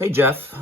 Hey, Jeff.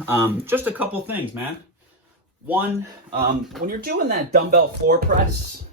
Just a couple things, man. One, when you're doing that dumbbell floor press,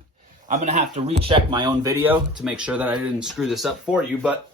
I'm going to have to recheck my own video to make sure that I didn't screw this up for you. But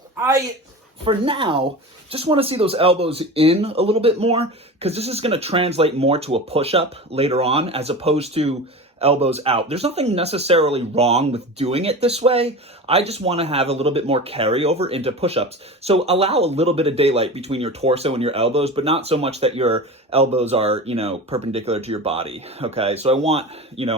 for now, just want to see those elbows in a little bit more, because this is going to translate more to a push-up later on as opposed to elbows out. There's nothing necessarily wrong with doing it this way. I just want to have a little bit more carryover into push-ups. So allow a little bit of daylight between your torso and your elbows, but not so much that your elbows are, perpendicular to your body. Okay, so I want,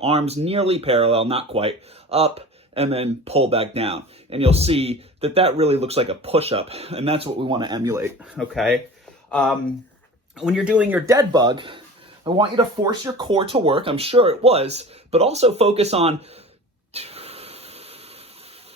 arms nearly parallel, not quite, up, and then pull back down. And you'll see that that really looks like a push-up, and that's what we want to emulate, okay? When you're doing your dead bug, I want you to force your core to work. I'm sure it was, but also focus on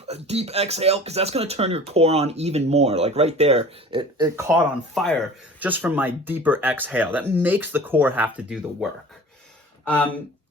a deep exhale, because that's going to turn your core on even more. Like right there, it caught on fire just from my deeper exhale. That makes the core have to do the work.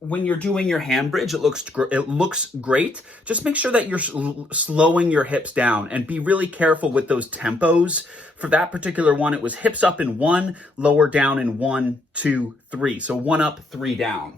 When you're doing your hand bridge, it looks great. Just make sure that you're slowing your hips down and be really careful with those tempos. For that particular one, it was hips up in 1, lower down in 1, 2, 3. So 1 up, 3 down.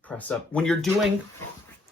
Press up. When you're doing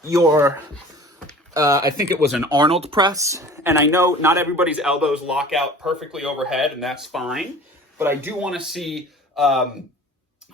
your, I think it was an Arnold press, and I know not everybody's elbows lock out perfectly overhead, and that's fine, but I do want to see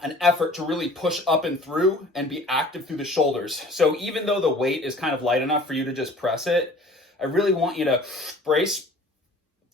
an effort to really push up and through and be active through the shoulders. So even though the weight is kind of light enough for you to just press it, I really want you to brace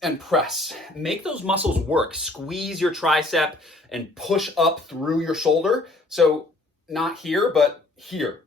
and press. Make those muscles work. Squeeze your tricep and push up through your shoulder. So not here, but here.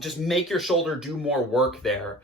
Just make your shoulder do more work there.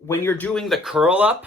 When you're doing the curl up,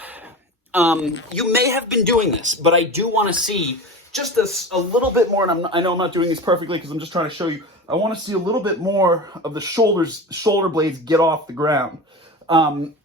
you may have been doing this, but I do want to see just a little bit more, and I know I'm not doing these perfectly because I'm just trying to show you. I want to see a little bit more of the shoulder blades get off the ground,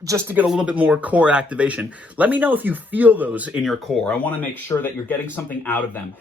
just to get a little bit more core activation. Let me know if you feel those in your core. I want to make sure that you're getting something out of them.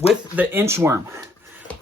With the inchworm,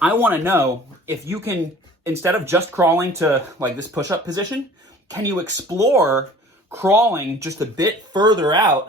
I want to know if you can, instead of just crawling to like this push-up position, can you explore crawling just a bit further out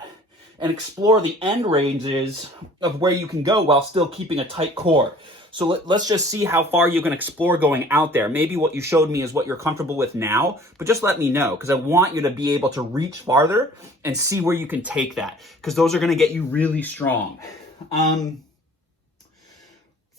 and explore the end ranges of where you can go while still keeping a tight core. So let's just see how far you can explore going out there. Maybe what you showed me is what you're comfortable with now, but just let me know, because I want you to be able to reach farther and see where you can take that, because those are going to get you really strong.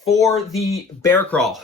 For the bear crawl,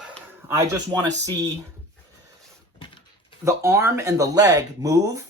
I just want to see the arm and the leg move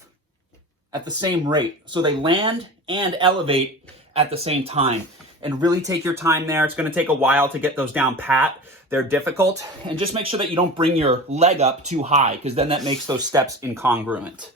at the same rate. So they land and elevate at the same time. And really take your time there. It's going to take a while to get those down pat. They're difficult. And just make sure that you don't bring your leg up too high, because then that makes those steps incongruent.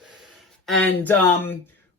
And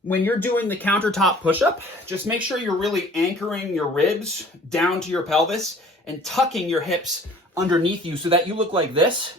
when you're doing the countertop push-up, just make sure you're really anchoring your ribs down to your pelvis and tucking your hips underneath you so that you look like this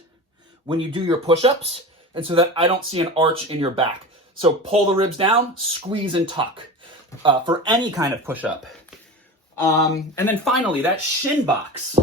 when you do your push-ups, and so that I don't see an arch in your back. So pull the ribs down, squeeze and tuck for any kind of push-up. And then finally, that shin box.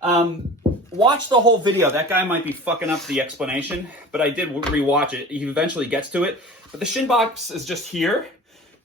Watch the whole video. That guy might be fucking up the explanation, but I did rewatch it. He eventually gets to it. But the shin box is just here.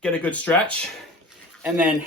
Get a good stretch. And then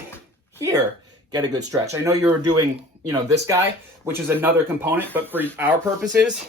here, get a good stretch. I know you were doing, this guy, which is another component, but for our purposes,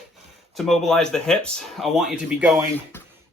to mobilize the hips, I want you to be going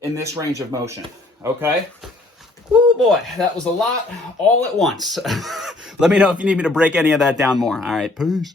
in this range of motion, okay? Oh boy, that was a lot all at once. Let me know if you need me to break any of that down more. All right, peace.